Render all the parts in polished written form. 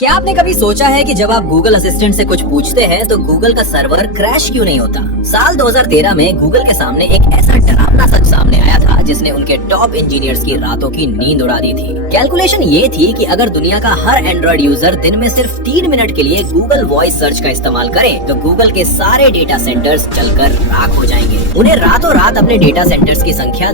क्या आपने कभी सोचा है कि जब आप गूगल असिस्टेंट से कुछ पूछते हैं तो गूगल का सर्वर क्रैश क्यों नहीं होता? साल 2013 में गूगल के सामने एक ऐसा डरावना सच सामने आया था जिसने उनके टॉप इंजीनियर्स की रातों की नींद उड़ा दी थी। कैलकुलेशन ये थी कि अगर दुनिया का हर एंड्रॉइड यूजर दिन में सिर्फ 3 मिनट के लिए गूगल वॉइस सर्च का इस्तेमाल करे तो गूगल के सारे डेटा सेंटर्स जलकर राख हो जाएंगे। उन्हें रातों रात अपने डेटा सेंटर्स की संख्या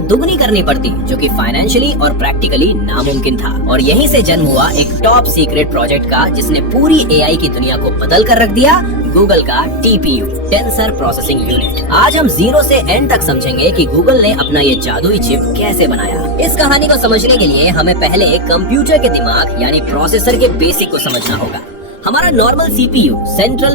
दुगनी करनी पड़ती, जो कि फाइनेंशियली और प्रैक्टिकली नामुमकिन था। और यहीं से जन्म हुआ एक टॉप सीक्रेट प्रोजेक्ट का जिसने पूरी एआई की दुनिया को बदल कर रख दिया, गूगल का टीपीयू, टेंसर प्रोसेसिंग यूनिट। आज हम जीरो से एंड तक समझेंगे कि गूगल ने अपना ये जादुई चिप कैसे बनाया। इस कहानी को समझने के लिए हमें पहले कंप्यूटर के दिमाग यानी प्रोसेसर के बेसिक को समझना होगा। हमारा normal CPU, central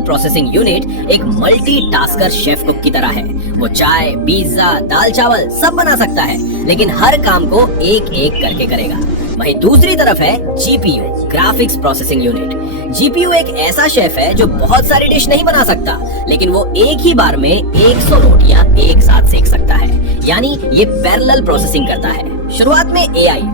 processing unit, एक मल्टीटास्कर शेफ कुक की तरह है। वो चाय, पिज्जा, दाल चावल सब बना सकता है, लेकिन हर काम को एक एक करके करेगा। वहीं दूसरी तरफ है GPU, graphics processing unit. GPU एक ऐसा शेफ है जो बहुत सारी डिश नहीं बना सकता, लेकिन वो एक ही बार में 100 रोटियां एक साथ सेक सकता है, यानी ये पैरेलल प्रोसेसिंग करता है। शुरुआत में एआई,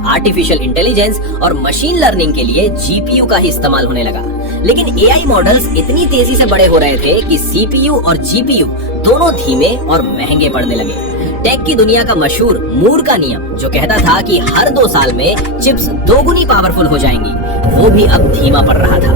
आर्टिफिशियल इंटेलिजेंस और मशीन लर्निंग के लिए जीपीयू का ही इस्तेमाल होने लगा, लेकिन एआई मॉडल्स इतनी तेजी से बड़े हो रहे थे कि सीपीयू और जीपीयू दोनों धीमे और महंगे पड़ने लगे। टेक की दुनिया का मशहूर मूर का नियम, जो कहता था कि हर 2 साल में चिप्स दोगुनी पावरफुल हो जाएंगी, वो भी अब धीमा पड़ रहा था।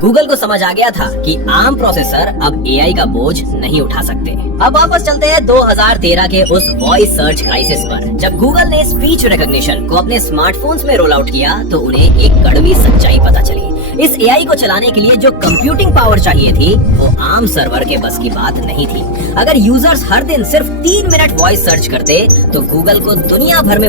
गूगल को समझ आ गया था कि आम प्रोसेसर अब एआई का बोझ नहीं उठा सकते। अब वापस चलते हैं 2013 के उस वॉइस सर्च क्राइसिस पर। जब गूगल ने स्पीच रिकॉग्निशन को अपने स्मार्टफोन्स में रोल आउट किया तो उन्हें एक कड़वी सच्चाई पता चली। इस एआई को चलाने के लिए जो कंप्यूटिंग पावर चाहिए थी वो आम सर्वर के बस की बात नहीं थी। अगर यूजर्स हर दिन सिर्फ 3 मिनट वॉइस सर्च करते तो गूगल को दुनिया भर में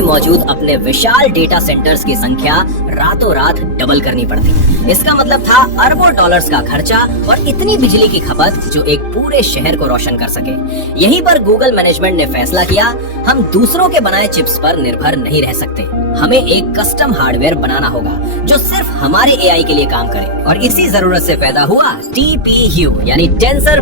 मौजूद अपने विशाल डेटा सेंटर्स की संख्या रातों रात डबल करनी पड़ती। इसका मतलब था अरबों डॉलर्स का खर्चा और इतनी बिजली की खपत जो एक पूरे शहर को रोशन कर सके। यहीं पर गूगल मैनेजमेंट ने फैसला किया, हम दूसरों के बनाए चिप्स पर निर्भर नहीं रह सकते। हमें एक कस्टम हार्डवेयर बनाना होगा जो सिर्फ हमारे एआई के लिए काम करे। और इसी जरूरत से पैदा हुआ टीपीयू यानी टेंसर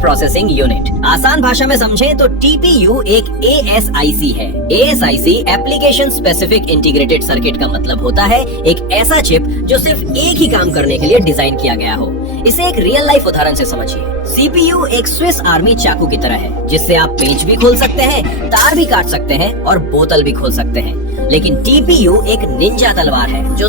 प्रोसेसिंग यूनिट। आसान भाषा में समझें तो टीपीयू एक एएसआईसी है। ASIC application specific integrated circuit का मतलब होता है एक ऐसा चिप जो सिर्फ एक ही काम करने के लिए डिजाइन किया गया हो। इसे एक रियल लाइफ उदाहरण से समझिए। सीपीयू एक स्विस आर्मी चाकू की तरह है, जिससे आप पेंच भी खोल सकते हैं, तार भी काट सकते हैं और बोतल भी खोल सकते हैं। लेकिन टीपीयू एक निंजा तलवार है जो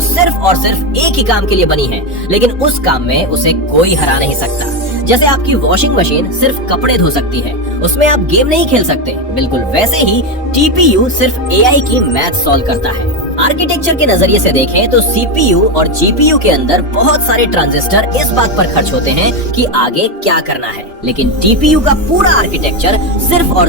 सिर्फ और सिर्फ एक ही काम के लिए बनी है, लेकिन उस काम में उसे कोई हरा नहीं सकता। जैसे आपकी वॉशिंग मशीन सिर्फ कपड़े धो सकती है, उसमें आप गेम नहीं खेल सकते, बिल्कुल वैसे ही टीपीयू सिर्फ एआई की मैथ सॉल्व करता है। आर्किटेक्चर के नजरिए से देखें तो सीपीयू और जीपीयू के अंदर बहुत सारे ट्रांजिस्टर इस बात पर खर्च होते हैं कि आगे क्या करना है, लेकिन टीपीयू का पूरा आर्किटेक्चर सिर्फ और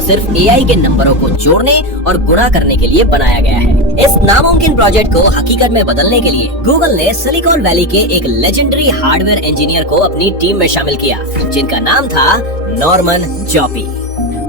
सिर्फ एआई के नंबरों को जोड़ने और गुणा करने के लिए बनाया गया है। इस नामुमकिन प्रोजेक्ट को हकीकत में बदलने के लिए गूगल ने सिलिकॉन वैली के एक लेजेंडरी हार्डवेयर इंजीनियर को अपनी टीम में शामिल किया, जिनका नाम था नॉर्मन जॉपी।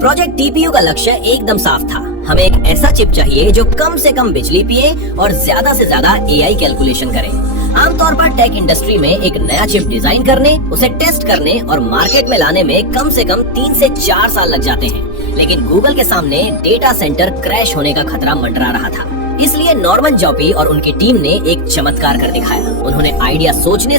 प्रोजेक्ट टीपीयू का लक्ष्य एकदम साफ था, हमें एक ऐसा चिप चाहिए जो कम से कम बिजली पिए और ज्यादा से ज्यादा एआई कैलकुलेशन करे। आमतौर पर टेक इंडस्ट्री में एक नया चिप डिजाइन करने, उसे टेस्ट करने और मार्केट में लाने में कम से कम 3 से 4 साल लग जाते हैं, लेकिन गूगल के सामने डेटा सेंटर क्रैश होने का खतरा मंडरा रहा था। इसलिए नॉर्मन जॉपी और उनकी टीम ने एक चमत्कार कर दिखाया। उन्होंने आइडिया सोचने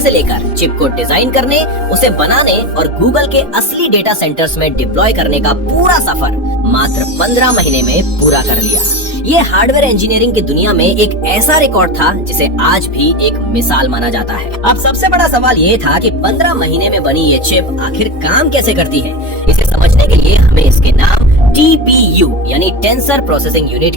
से लेकर चिप को डिजाइन करने, उसे बनाने और गूगल के असली डेटा सेंटर्स में डिप्लॉय करने का पूरा सफर मात्र 15 महीने में पूरा कर लिया। ये हार्डवेयर इंजीनियरिंग की दुनिया में एक ऐसा रिकॉर्ड था जिसे आज भी एक मिसाल माना जाता है। अब सबसे बड़ा सवाल ये था कि 15 महीने में बनी ये चिप आखिर काम कैसे करती है। इसे समझने के लिए हमें इसके नाम टीपीयू यानी टेंसर प्रोसेसिंग यूनिट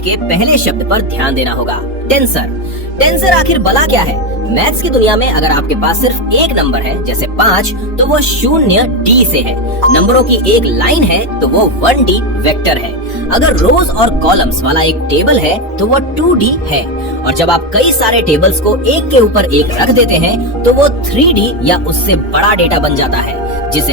के पहले शब्द पर ध्यान देना होगा। टेंसर आखिर भला क्या है? मैथ्स की दुनिया में अगर आपके पास सिर्फ एक नंबर है जैसे 5 तो वो 0D से है। नंबरों की एक लाइन है तो वो 1D वेक्टर है। अगर रोज और कॉलम्स वाला एक टेबल है तो वो 2D है। और जब आप कई सारे टेबल्स को एक के ऊपर एक रख देते हैं तो वो 3D या उससे बड़ा डेटा बन जाता है, जिसे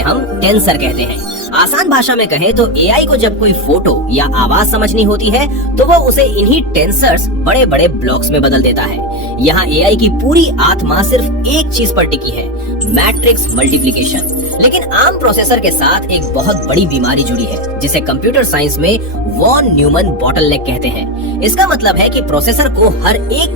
हम टेंसर कहते हैं। आसान भाषा में कहें तो एआई को जब कोई फोटो या आवाज समझनी होती है तो वो उसे इन्हीं टेंसर्स बड़े बड़े ब्लॉक्स में बदल देता है। यहाँ एआई की पूरी आत्मा सिर्फ एक चीज पर टिकी है, मैट्रिक्स मल्टीप्लिकेशन। लेकिन आम प्रोसेसर के साथ एक बहुत बड़ी बीमारी जुड़ी है, जिसे कंप्यूटर साइंस में वॉन न्यूमन बॉटलनेक कहते हैं। इसका मतलब है कि प्रोसेसर को हर एक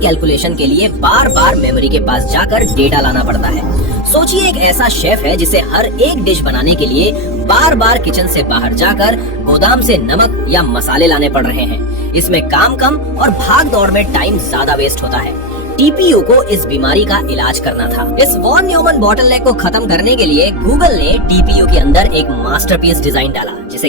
कैलकुलेशन के लिए बार बार मेमोरी के पास जाकर डेटा लाना पड़ता है। सोचिए एक ऐसा शेफ है जिसे हर एक डिश बनाने के लिए बार बार किचन से बाहर जाकर गोदाम से नमक या मसाले लाने पड़ रहे हैं। इसमें काम कम और भाग दौड़ में टाइम ज्यादा वेस्ट होता है। टीपीयू को इस बीमारी का इलाज करना था। इस वॉन न्यूमन बॉटलनेक को खत्म करने के लिए गूगल ने टीपीयू के अंदर एक मास्टरपीस डिजाइन डाला जिसे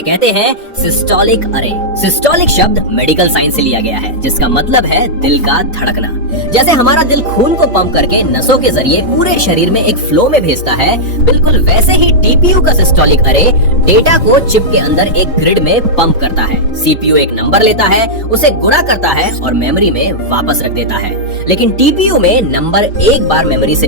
कहते हैं सिस्टोलिक अरे। सिस्टोलिक शब्द मेडिकल साइंस से लिया गया है जिसका मतलब है दिल का धड़कना। जैसे हमारा दिल खून को पंप करके नसों के जरिए पूरे शरीर में एक फ्लो में भेजता है, बिल्कुल वैसे ही टीपीयू का सिस्टोलिक अरे डेटा को चिप के अंदर एक ग्रिड में पंप करता है। सीपीयू एक नंबर लेता है, उसे गुणा करता है और मेमोरी में वापस रख देता है। लेकिन टीपीयू में नंबर एक बार मेमोरी से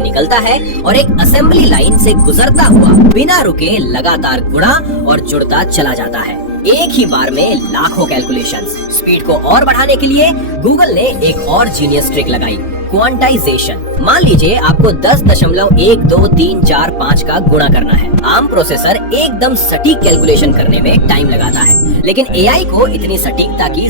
निकलता है और एक असेंबली लाइन से गुजरता हुआ बिना रुके लगातार गुणा और जुड़ता चला जाता है। एक ही बार में लाखों कैलकुलेशंस। स्पीड को और बढ़ाने के लिए गूगल ने एक और जीनियस ट्रिक लगाई, क्वांटाइजेशन। मान लीजिए आपको 10.12345 का गुणा करना है। आम प्रोसेसर एकदम सटीक कैलकुलेशन करने में टाइम लगाता है, लेकिन एआई को इतनी सटीकता की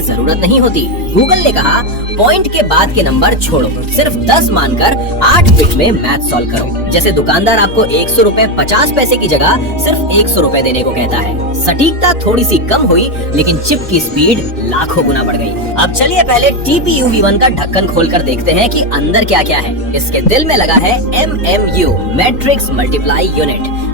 जरूरत नहीं होती। गूगल ने कहा पॉइंट के बाद के नंबर छोड़ो, सिर्फ 10 मानकर 8 बिट में मैथ सॉल्व करो। जैसे दुकानदार आपको 100 रुपए 50 पैसे की जगह सिर्फ 100 रुपए देने को कहता है। सटीकता थोड़ी सी कम हुई लेकिन चिप की स्पीड लाखों गुना बढ़ गई। अब चलिए पहले TPU V1 का ढक्कन खोलकर देखते हैं कि अंदर क्या क्या है। इसके दिल में लगा है MMU मैट्रिक्स मल्टीप्लाई यूनिट।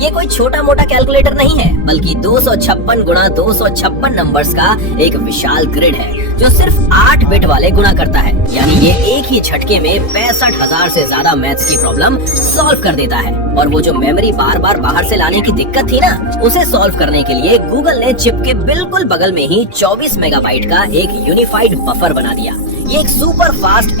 ये कोई छोटा मोटा कैलकुलेटर नहीं है, बल्कि 256 गुणा 256 नंबर्स का एक विशाल ग्रिड है जो सिर्फ 8 बिट वाले गुणा करता है। यानी ये एक ही झटके में 65,000 से ज्यादा मैथ्स की प्रॉब्लम सॉल्व कर देता है। और वो जो मेमोरी बार बार बाहर से लाने की दिक्कत थी ना, उसे सॉल्व करने के लिए गूगल ने चिप के बिल्कुल बगल में ही 24 मेगाबाइट का एक यूनिफाइड बफर बना दिया। ये एक सुपर फास्ट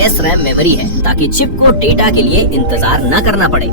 SRAM मेमोरी है ताकि चिप को डेटा के लिए इंतजार न करना पड़े।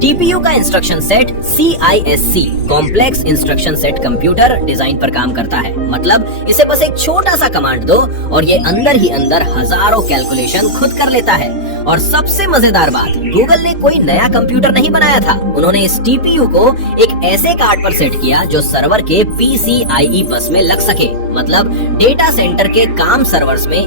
टीपीयू का instruction set CISC complex instruction set computer design पर काम करता है। मतलब इसे बस एक छोटा सा कमांड दो और ये अंदर ही अंदर हजारों कैलकुलेशन खुद कर लेता है। और सबसे मजेदार बात, गूगल ने कोई नया कंप्यूटर नहीं बनाया था। उन्होंने इस टीपीयू को एक ऐसे कार्ड पर सेट किया जो सर्वर के PCIe बस में लग सके। मतलब डेटा सेंटर के काम सर्वर्स में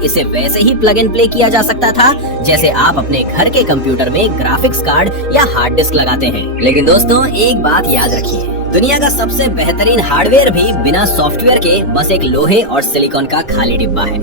इसे वैसे ही प्लग एंड प्ले किया जा सकता था जैसे आप अपने घर के कंप्यूटर में ग्राफिक्स कार्ड या हार्ड डिस्क लगाते हैं। लेकिन दोस्तों एक बात याद रखिए, दुनिया का सबसे बेहतरीन हार्डवेयर भी बिना सॉफ्टवेयर के बस एक लोहे और सिलिकॉन का खाली डिब्बा है।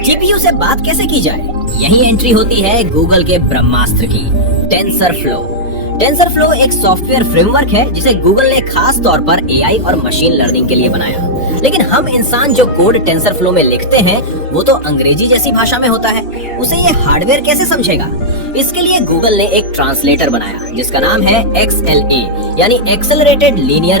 टीपीयू से बात कैसे की जाए? यही एंट्री होती है गूगल के ब्रह्मास्त्र की, टेंसरफ्लो। टेंसरफ्लो एक सॉफ्टवेयर फ्रेमवर्क है जिसे गूगल ने खास तौर पर एआई और मशीन लर्निंग के लिए बनाया। लेकिन हम इंसान जो कोड टेंसरफ्लो में लिखते हैं वो तो अंग्रेजी जैसी भाषा में होता है, उसे ये हार्डवेयर कैसे समझेगा? इसके लिए गूगल ने एक ट्रांसलेटर बनाया जिसका नाम है XLA यानी एक्सेलरेटेड लीनियर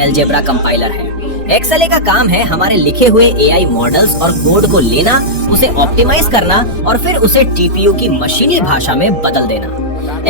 अलजेब्रा कंपाइलर है। XLA का काम है हमारे लिखे हुए एआई मॉडल्स और कोड को लेना, उसे ऑप्टिमाइज करना और फिर उसे टीपीयू की मशीनी भाषा में बदल देना।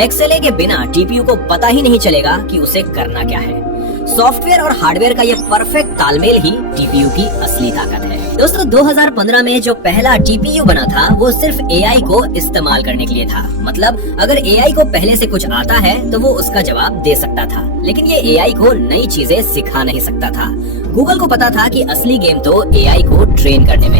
XLA के बिना टीपीयू को पता ही नहीं चलेगा कि उसे करना क्या है। सॉफ्टवेयर और हार्डवेयर का ये परफेक्ट तालमेल ही टीपीयू की असली ताकत है। दोस्तों 2015 में जो पहला टीपीयू बना था वो सिर्फ एआई को इस्तेमाल करने के लिए था। मतलब अगर एआई को पहले से कुछ आता है तो वो उसका जवाब दे सकता था, लेकिन ये एआई को नई चीजें सिखा नहीं सकता था। गूगल को पता था कि असली गेम तो एआई को ट्रेन करने में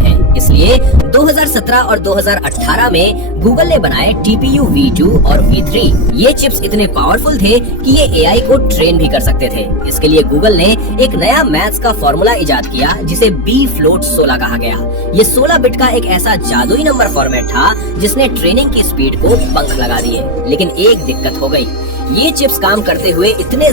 है, इसलिए 2017 और 2018 में गूगल ने बनाए TPU V2 और V3। ये चिप्स इतने पावरफुल थे कि ये एआई को ट्रेन भी कर सकते थे। इसके लिए गूगल ने एक नया मैथ्स का फॉर्मूला इजाद किया जिसे B-float 16 कहा गया। ये 16 बिट का एक ऐसा जादुई नंबर फॉर्मेट था जिसने ट्रेनिंग की स्पीड को पंख लगा दिए। लेकिन एक दिक्कत हो गई, ये चिप्स काम करते हुए इतने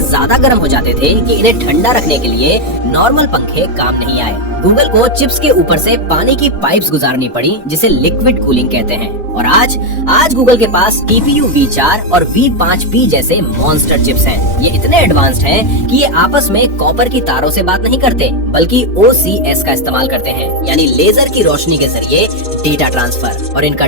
ज्यादा गर्म हो जाते थे कि इन्हें ठंडा रखने के लिए नॉर्मल पंखे काम नहीं आए। गूगल को चिप्स के ऊपर से पानी की पाइप्स गुजारनी पड़ी जिसे लिक्विड कूलिंग कहते हैं। और आज गूगल के पास TPU V4 और V5P जैसे मॉन्स्टर चिप्स हैं। ये इतने एडवांस्ड हैं कि ये आपस में कॉपर की तारों से बात नहीं करते बल्कि OCS का इस्तेमाल करते हैं, यानी लेजर की रोशनी के जरिए डेटा ट्रांसफर। और इनका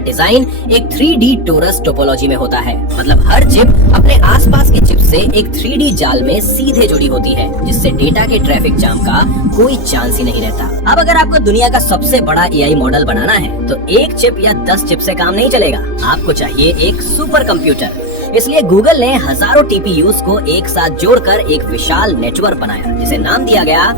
डिजाइन एक 3D टोरस टोपोलॉजी में होता है। मतलब हर चिप अपने आसपास के चिप से एक 3D जाल में सीधे जुड़ी होती है, जिससे डेटा के ट्रैफिक जाम का कोई चांस ही नहीं रहता। अब अगर आपको दुनिया का सबसे बड़ा एआई मॉडल बनाना है तो एक चिप या 10 चिप से काम नहीं चलेगा, आपको चाहिए एक सुपर कंप्यूटर। इसलिए गूगल ने हजारों TPUs को एक साथ जोड़कर एक विशाल नेटवर्क बनाया जिसे नाम दिया गया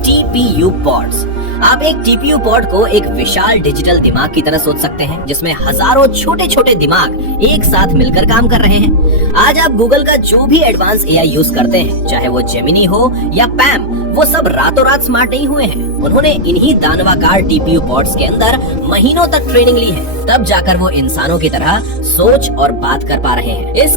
TPU Pods। आप एक टीपीयू पॉड को एक विशाल डिजिटल दिमाग की तरह सोच सकते हैं, जिसमें हजारों छोटे छोटे दिमाग एक साथ मिलकर काम कर रहे हैं। आज आप गूगल का जो भी एडवांस एआई यूज करते हैं, चाहे वो जेमिनी हो या पैम, वो सब रातों रात स्मार्ट नहीं हुए हैं। उन्होंने इन्हीं दानवाकार टीपीयू पॉड्स के अंदर महीनों तक ट्रेनिंग ली है, तब जाकर वो इंसानों की तरह सोच और बात कर पा रहे हैं। इस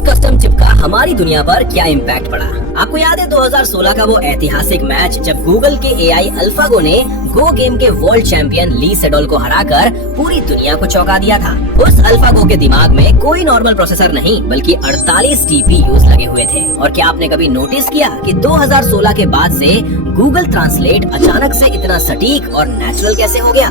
कस्टम चिप का हमारी दुनिया पर क्या इम्पैक्ट पड़ा? आपको याद है 2016 का वो ऐतिहासिक मैच जब गूगल के एआई अल्फागो ने गो गेम के वर्ल्ड चैंपियन ली सेडोल को हराकर पूरी दुनिया को चौंका दिया था। उस अल्फागो के दिमाग में कोई नॉर्मल प्रोसेसर नहीं, बल्कि 48 टीपीयूज लगे हुए थे। और क्या आपने कभी नोटिस किया कि 2016 के बाद से गूगल ट्रांसलेट अचानक से इतना सटीक और नेचुरल कैसे हो गया?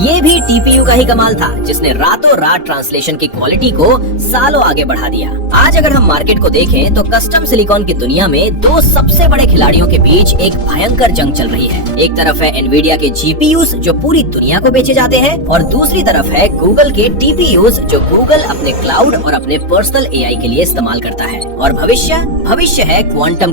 ये भी टीपीयू का ही कमाल था, जिसने रातों रात ट्रांसलेशन की क्वालिटी को सालों आगे बढ़ा दिया। आज अगर हम मार्केट को देखें तो कस्टम सिलिकॉन की दुनिया में दो सबसे बड़े खिलाड़ियों के बीच एक भयंकर जंग चल रही है। एक तरफ है एनवीडिया के जीपीयूज जो पूरी दुनिया को बेचे जाते हैं, और दूसरी तरफ है गूगल के टीपीयूज जो गूगल अपने क्लाउड और अपने पर्सनल एआई के लिए इस्तेमाल करता है। और भविष्य है क्वांटम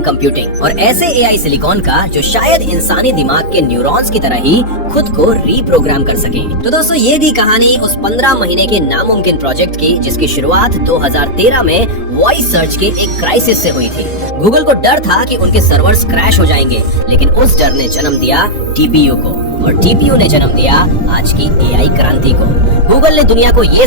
कंप्यूटिंग और ऐसे एआई सिलिकॉन का जो शायद इंसानी दिमाग के न्यूरॉन्स की तरह ही खुद को रीप्रोग्राम कर सके। तो दोस्तों, ये थी कहानी उस 15 महीने के नामुमकिन प्रोजेक्ट की, जिसकी शुरुआत 2013 में वॉइस सर्च के एक क्राइसिस से हुई थी। गूगल को डर था कि उनके सर्वर्स क्रैश हो जाएंगे, लेकिन उस डर ने जन्म दिया टीपीयू को, और टीपीयू ने जन्म दिया आज की एआई क्रांति को। गूगल ने दुनिया को ये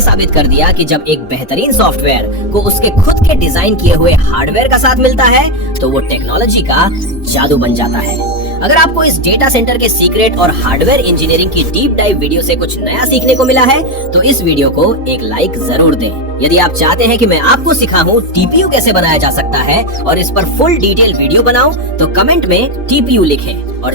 साबित कर दिया कि जब एक बेहतरीन सॉफ्टवेयर को उसके खुद के डिजाइन किए हुए हार्डवेयर का साथ मिलता है तो वो टेक्नोलॉजी का जादू बन जाता है। अगर आपको इस डेटा सेंटर के सीक्रेट और हार्डवेयर इंजीनियरिंग की डीप डाइव वीडियो से कुछ नया सीखने को मिला है तो इस वीडियो को एक लाइक जरूर दें। यदि आप चाहते हैं कि मैं आपको सिखाऊं टीपीयू कैसे बनाया जा सकता है और इस पर फुल डिटेल वीडियो बनाऊं, तो कमेंट में टीपीयू लिखें। और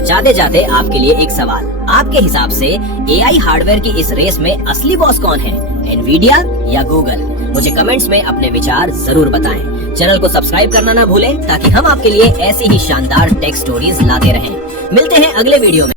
जाते जाते आपके लिए एक सवाल, आपके हिसाब से एआई हार्डवेयर की इस रेस में असली बॉस कौन है, एनवीडिया या गूगल? मुझे कमेंट्स में अपने विचार जरूर बताएं। चैनल को सब्सक्राइब करना ना भूलें, ताकि हम आपके लिए ऐसी ही शानदार टेक स्टोरीज लाते रहें। मिलते हैं अगले वीडियो में।